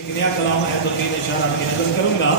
एक नया कलाम है तो तीन इशारा की नजर करूंगा।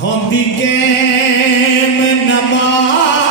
होंदी के नमाज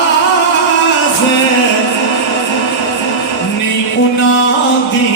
नहीं उनादी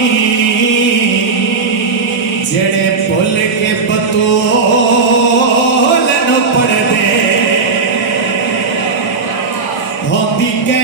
जेड़े भुल के बतौल न पढ़ दे। होंदी के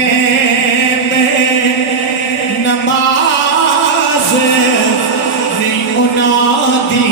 नमाज नहीं उनादी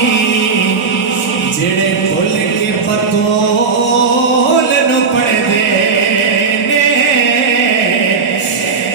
जेड़े भुल के बतौल न पढ़ दे ने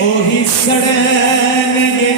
ओही सड़नगे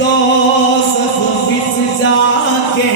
दोज़ख विच जाके।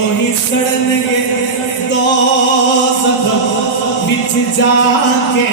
ओही सड़नगे दोज़ख विच जाके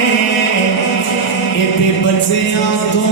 एते बच्चियां तो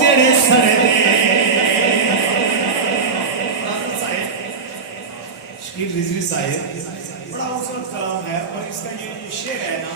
जेड़े सड़दे। शकील रिजवी साहिब बड़ा खूबसूरत कलाम है और इसका ये शेर है ना,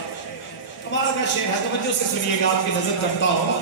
कमाल का शेर है। तवज्जो से सुनिएगा, आपकी नजर करता हूं।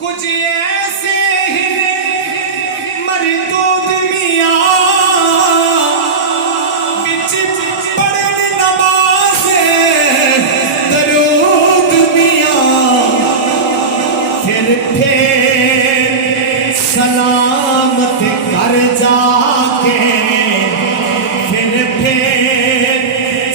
कुछ ऐसे ही मरदूद मियां बिच पढ़न नमाज दरूद मियां फिर सलामत कर जाके। फिर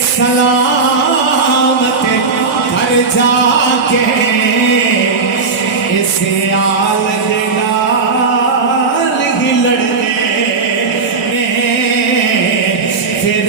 सलामत कर जाके इसे आल दे नाल ही लड़ने ने। फिर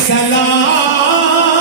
सलामत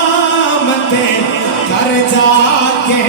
कर जाके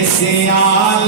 इसे आल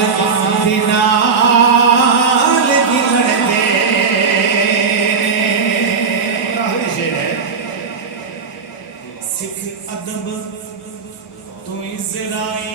दे नाल ही लड़ने। सिख अदब तू इज़राइल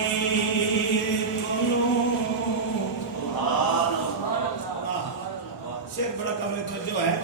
शेर बड़ा काबिल तवज्जो है।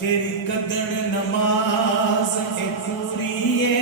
तेरी कदर नमाज ए पूरी है,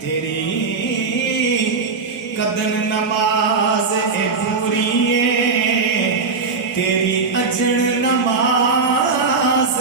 तेरी कदर नमाज ए पूरी है, तेरी अजर नमाज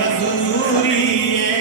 अधूरी है।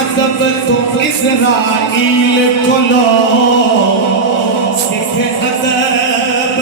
अदब तो इज़राइल को लो, सिख अदब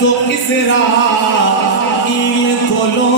तो इज़राइल को लो।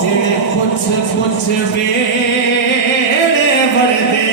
जेड़े कुछ कुछ बेड़े भर दे।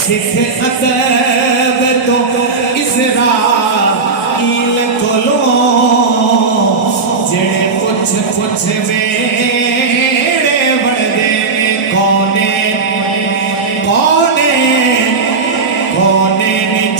सिख अदब तो इज़राइल को लो, जेड़े कुछ कुछ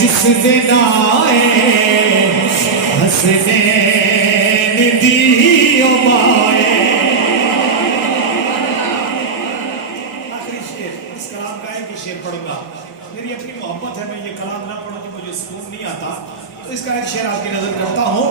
जिसदे नाए हसनैन दी माए। आखिरी शेर इस कलाम का है कि शेर पढ़ूंगा। मेरी अपनी मोहब्बत है, मैं ये कलाम ना पढ़ूं तो मुझे सुकून नहीं आता, तो इसका एक शेर आपकी नजर करता हूं।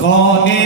कौने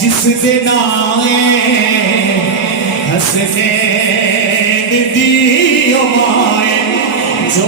जिसदे नाए हसनैन दी माए, जो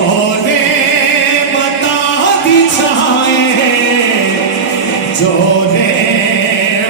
जो रे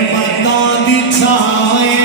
मता दी छाए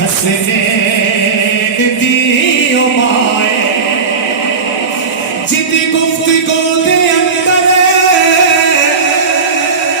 हसनैन दी माए। जिदी गुफ्तगू दे अंदर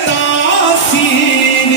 तासीर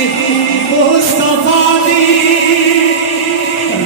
मुस्तफा दी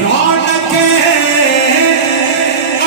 रौनक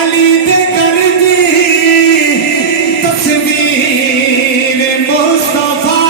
अली दे कर दी तस्वीर मुस्तफा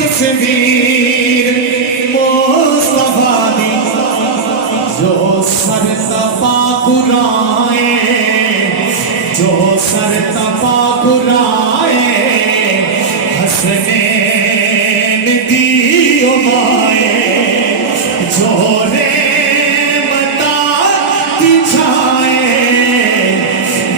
तस्वीर मुस्तफा दी।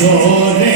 छोरे